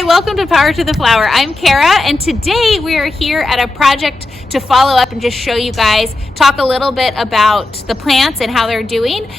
Hi, welcome to Power to the Flower. I'm Kara, and today we are here at a project to follow up and just show you guys, talk a little bit about the plants and how they're doing.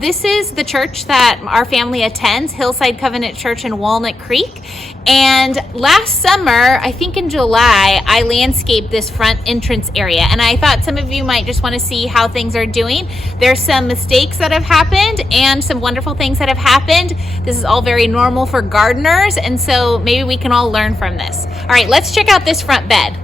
This is the church that our family attends, Hillside Covenant Church in Walnut Creek. And last summer, I think in July, I landscaped this front entrance area. And I thought some of you might just want to see how things are doing. There's some mistakes that have happened and some wonderful things that have happened. This is all very normal for gardeners. And so maybe we can all learn from this. All right, let's check out this front bed.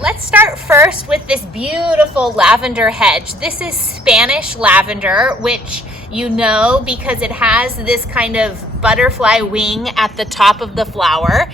Let's start first with this beautiful lavender hedge. This is Spanish lavender, which you know because it has this kind of butterfly wing at the top of the flower.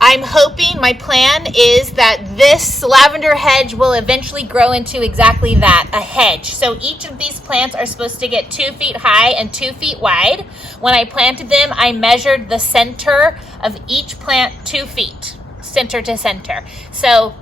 I'm hoping, my plan is that this lavender hedge will eventually grow into exactly that, a hedge. So each of these plants are supposed to get 2 feet high and 2 feet wide. When I planted them, I measured the center of each plant 2 feet, center to center. So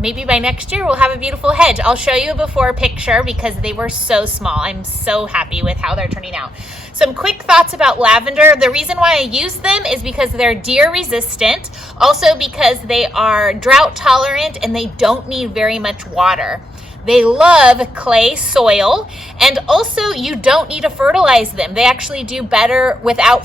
maybe by next year we'll have a beautiful hedge. I'll show you a before picture because they were so small. I'm so happy with how they're turning out. Some quick thoughts about lavender. The reason why I use them is because they're deer resistant, also because they are drought tolerant and they don't need very much water. They love clay soil, and also you don't need to fertilize them. They actually do better without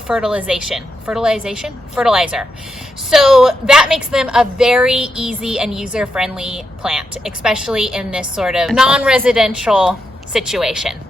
fertilization. Fertilizer. So that makes them a very easy and user-friendly plant, especially in this sort of non-residential situation.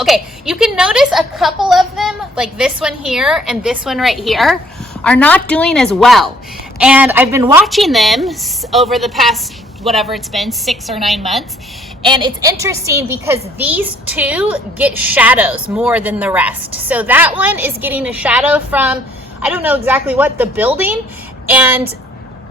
Okay, you can notice a couple of them, like this one here and this one right here, are not doing as well. And I've been watching them over the past, whatever it's been, 6 or 9 months. And it's interesting because these two get shadows more than the rest. So that one is getting a shadow from, I don't know exactly what, the building, and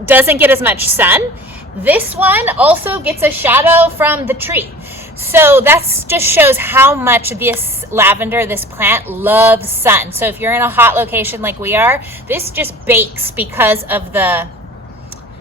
doesn't get as much sun. This one also gets a shadow from the tree. So that just shows how much this lavender, this plant, loves sun. So if you're in a hot location like we are, this just bakes because of the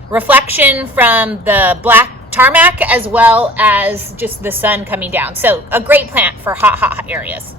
reflection from the black tarmac as well as just the sun coming down. So a great plant for hot areas.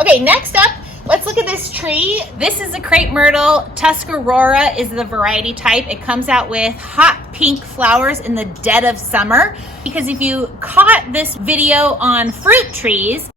Okay, next up, let's look at this tree. This is a Crepe Myrtle. Tuscarora is the variety type. It comes out with hot pink flowers in the dead of summer. Because if you caught this video on fruit trees,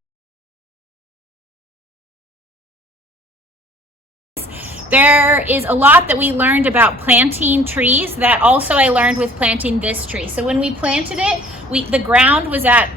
there is a lot that we learned about planting trees that also I learned with planting this tree. So when we planted it, the ground was at,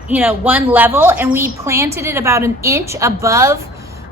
one level, and we planted it about 1 inch above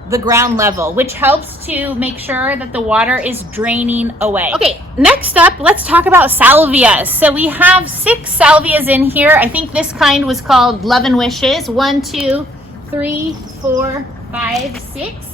the ground level, which helps to make sure that the water is draining away. Okay, next up, let's talk about salvias. So we have 6 salvias in here. I think this kind was called Love and Wishes. 1, 2, 3, 4, 5, 6.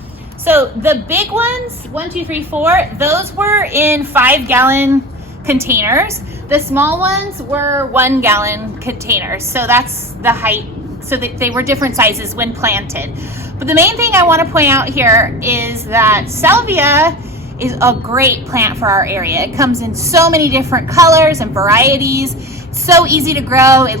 So the big ones, 1, 2, 3, 4, those were in 5-gallon containers. The small ones were 1-gallon containers. So that's the height. So they were different sizes when planted. But the main thing I want to point out here is that salvia is a great plant for our area. It comes in so many different colors and varieties. It's so easy to grow. It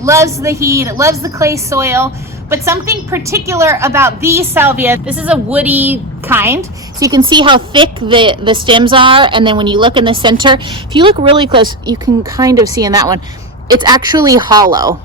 loves the heat. It loves the clay soil. But something particular about these salvia, this is a woody kind. So you can see how thick the stems are. And then when you look in the center, if you look really close, you can kind of see in that one, it's actually hollow.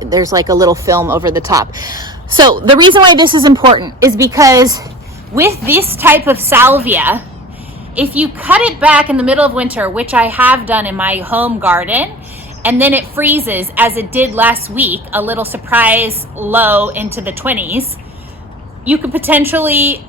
There's like a little film over the top. So the reason why this is important is because with this type of salvia, if you cut it back in the middle of winter, which I have done in my home garden, and then it freezes as it did last week, a little surprise low into the 20s, you could potentially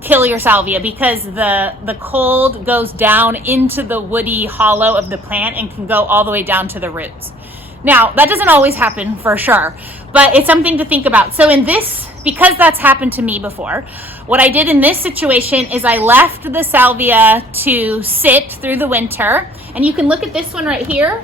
kill your salvia because the cold goes down into the woody hollow of the plant and can go all the way down to the roots. Now, that doesn't always happen for sure, but it's something to think about. So in this, because that's happened to me before, what I did in this situation is I left the salvia to sit through the winter. And you can look at this one right here.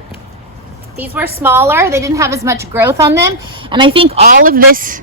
These were smaller. They didn't have as much growth on them. And I think all of this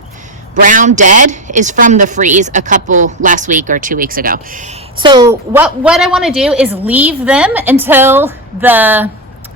brown dead is from the freeze last week or 2 weeks ago. So what I want to do is leave them until the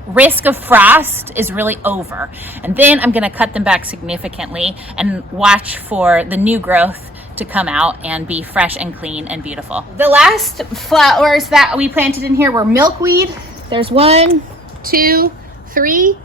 risk of frost is really over. And then I'm going to cut them back significantly and watch for the new growth to come out and be fresh and clean and beautiful. The last flowers that we planted in here were milkweed. There's 1, 2, 3.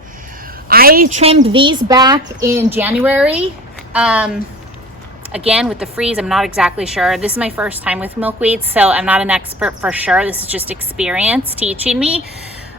I trimmed these back in January. Again, with the freeze, I'm not exactly sure. This is my first time with milkweed, so I'm not an expert for sure. This is just experience teaching me.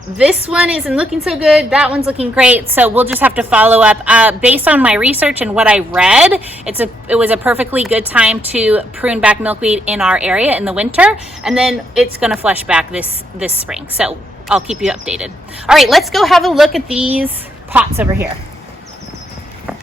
This one isn't looking so good. That one's looking great. So we'll just have to follow up. Based on my research and what I read, it was a perfectly good time to prune back milkweed in our area in the winter, and then it's going to flush back this spring. So I'll keep you updated. All right, let's go have a look at these pots over here.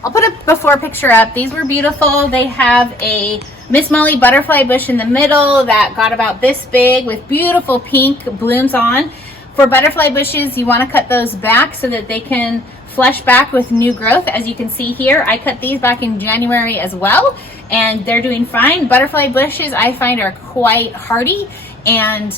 I'll put a before picture up. These were beautiful. They have a Miss Molly butterfly bush in the middle that got about this big with beautiful pink blooms on. For butterfly bushes, you want to cut those back so that they can flush back with new growth. As you can see here, I cut these back in January as well, and they're doing fine. Butterfly bushes, I find, are quite hardy and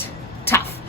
tough.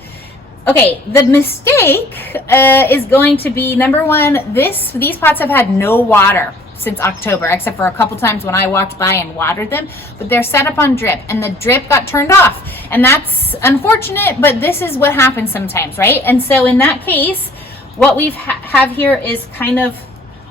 Okay, the mistake is going to be, number one, these pots have had no water since October, except for a couple times when I walked by and watered them, but they're set up on drip, and the drip got turned off, and that's unfortunate, but this is what happens sometimes, right? And so in that case, what we have here is kind of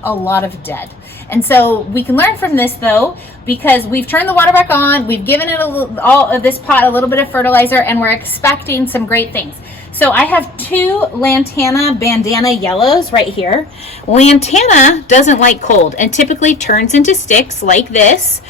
a lot of dead. And so we can learn from this though, because we've turned the water back on, we've given it all of this pot a little bit of fertilizer, and we're expecting some great things. So I have 2 Lantana Bandana Yellows right here. Lantana doesn't like cold and typically turns into sticks like this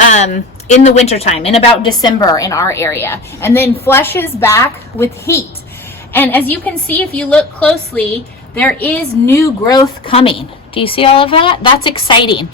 in the wintertime, in about December in our area, and then flushes back with heat. And as you can see, if you look closely, there is new growth coming. Do you see all of that? That's exciting.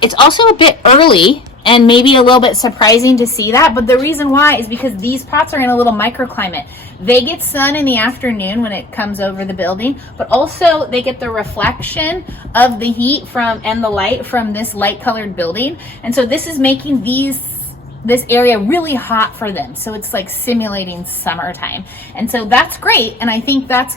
It's also a bit early and maybe a little bit surprising to see that, but the reason why is because these pots are in a little microclimate. They get sun in the afternoon when it comes over the building, but also they get the reflection of the heat and the light from this light colored building. And so this is making this area really hot for them. So it's like simulating summertime. And so that's great. And I think that's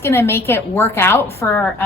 gonna make it work out for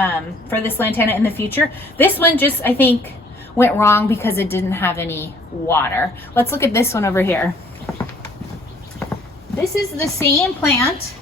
this lantana in the future. This one just, I think, went wrong because it didn't have any water. Let's look at this one over here. This is the same plant.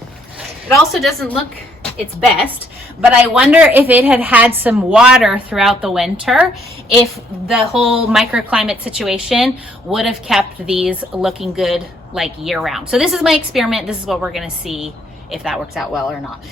It also doesn't look its best, but I wonder if it had had some water throughout the winter, if the whole microclimate situation would have kept these looking good like year round. So this is my experiment. This is what we're gonna see if that works out well or not.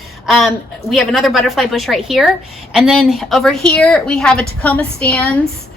We have another butterfly bush right here. And then over here, we have a Tacoma Stands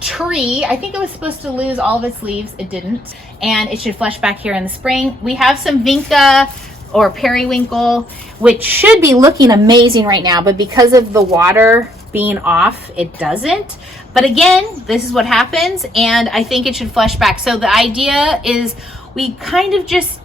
tree. I think it was supposed to lose all of its leaves. It didn't. And it should flush back here in the spring. We have some vinca or periwinkle, which should be looking amazing right now, but because of the water being off, it doesn't. But again, this is what happens, and I think it should flush back. So the idea is we kind of just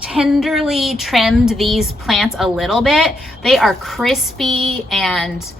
tenderly trimmed these plants a little bit. They are crispy, and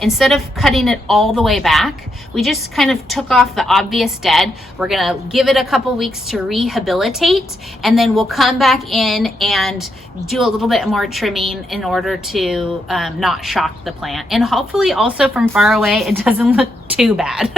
instead of cutting it all the way back, we just kind of took off the obvious dead. We're gonna give it a couple weeks to rehabilitate, and then we'll come back in and do a little bit more trimming in order to not shock the plant. And hopefully also from far away, it doesn't look too bad.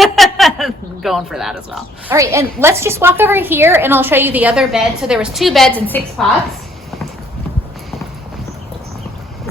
Going for that as well. All right, and let's just walk over here and I'll show you the other bed. So there was 2 beds and 6 pots.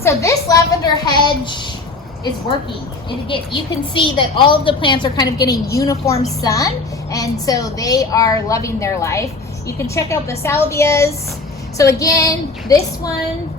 So this lavender hedge is working. You can see that all of the plants are kind of getting uniform sun, and so they are loving their life. You can check out the salvias. So again, this one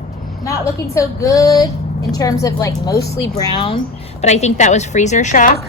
not looking so good in terms of like mostly brown, but I think that was freezer shock.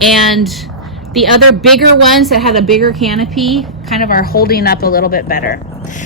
And the other bigger ones that have a bigger canopy kind of are holding up a little bit better.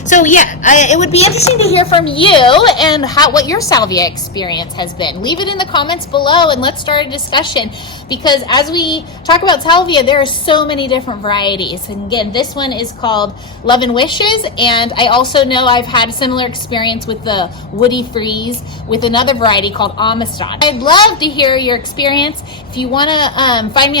So yeah, it would be interesting to hear from you and what your salvia experience has been. Leave it in the comments below and let's start a discussion, because as we talk about salvia, there are so many different varieties. And again, this one is called Love and Wishes, and I also know I've had a similar experience with the Woody Freeze with another variety called Amiston. I'd love to hear your experience. If you want to find me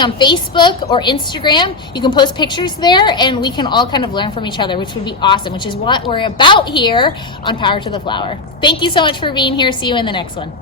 on Facebook or Instagram, you can post pictures there and we can all kind of learn from each other, which would be awesome, which is what we're about here on Power to the Flower. Thank you so much for being here. See you in the next one.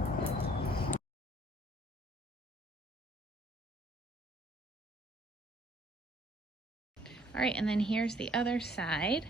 All All right, and then here's the other side.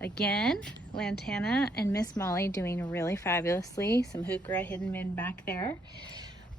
Again, Lantana and Miss Molly doing really fabulously. Some heuchera hidden in back there.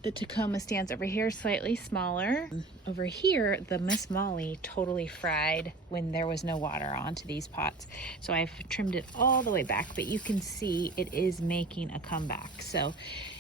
The Tacoma stands over here, slightly smaller. Over here, the Miss Molly totally fried when there was no water onto these pots. So I've trimmed it all the way back, but you can see it is making a comeback. So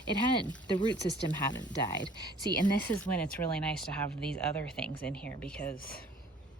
it hadn't, the root system hadn't died. See, and this is when it's really nice to have these other things in here because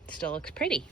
it still looks pretty.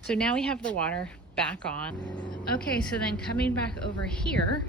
So now we have the water back on. Okay, so then coming back over here,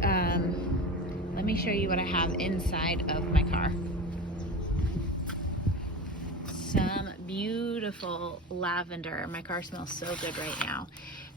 let me show you what I have inside of my car. Some beautiful lavender. My car smells so good right now.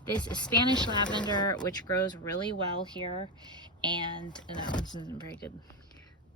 This is Spanish lavender, which grows really well here. And no, this isn't very good.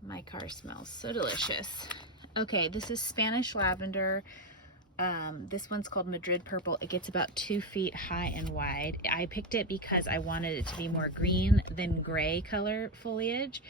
My car smells so delicious. Okay, this is Spanish lavender. This one's called Madrid Purple. It gets about 2 feet high and wide. I picked it because I wanted it to be more green than gray color foliage.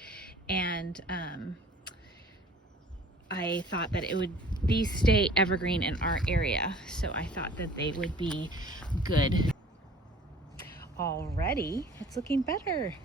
And I thought that these stay evergreen in our area. So I thought that they would be good. Already, it's looking better.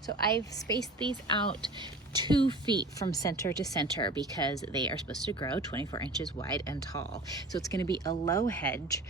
So I've spaced these out 2 feet from center to center because they are supposed to grow 24 inches wide and tall. So it's going to be a low hedge,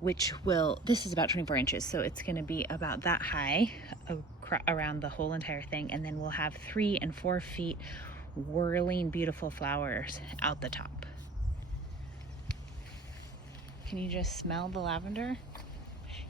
this is about 24 inches. So it's going to be about that high around the whole entire thing. And then we'll have 3 and 4 feet whirling beautiful flowers out the top. Can you just smell the lavender?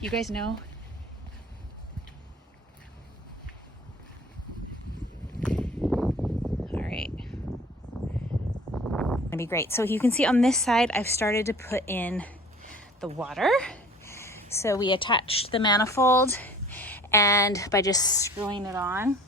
You guys know? Be great. So you can see on this side I've started to put in the water. So we attached the manifold, and by just screwing it on,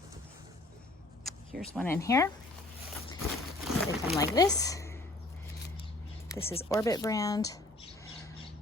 here's one in here. They come like this. This is Orbit brand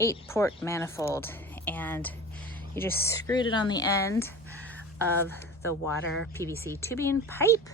8-port manifold, and you just screwed it on the end of the water PVC tubing pipe,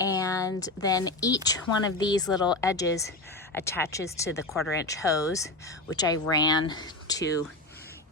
and then each one of these little edges attaches to the 1/4-inch hose, which I ran to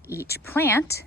each plant.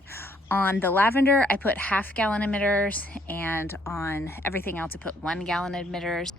On the lavender, I put 1/2 gallon emitters, and on everything else, I put 1 gallon emitters.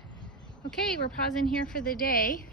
Okay, we're pausing here for the day.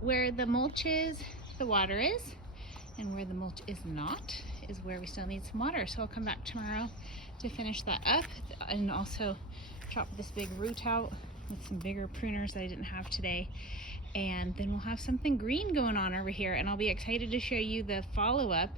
Where the mulch is, the water is, and where the mulch is not is where we still need some water. So I'll come back tomorrow to finish that up, and also chop this big root out with some bigger pruners that I didn't have today. And then we'll have something green going on over here, and I'll be excited to show you the follow-up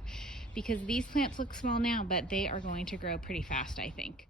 because these plants look small now, but they are going to grow pretty fast, I think.